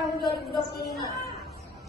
tahun 2025.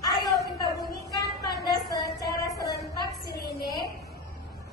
Ayo kita bunyikan tanda secara serentak sirine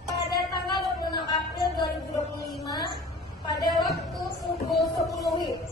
pada tanggal 26 April 2025 pada waktu pukul 10 WIB.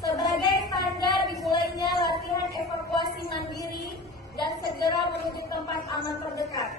Sebagai tanda dimulainya latihan evakuasi mandiri dan segera menuju tempat aman terdekat.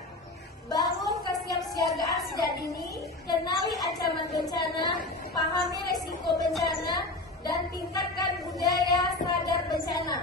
Bangun kesiapsiagaan sejak dini, kenali ancaman bencana, pahami resiko bencana, dan tingkatkan budaya sadar bencana.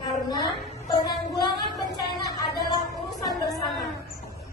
Karena penanggulangan bencana adalah urusan bersama.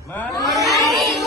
Mari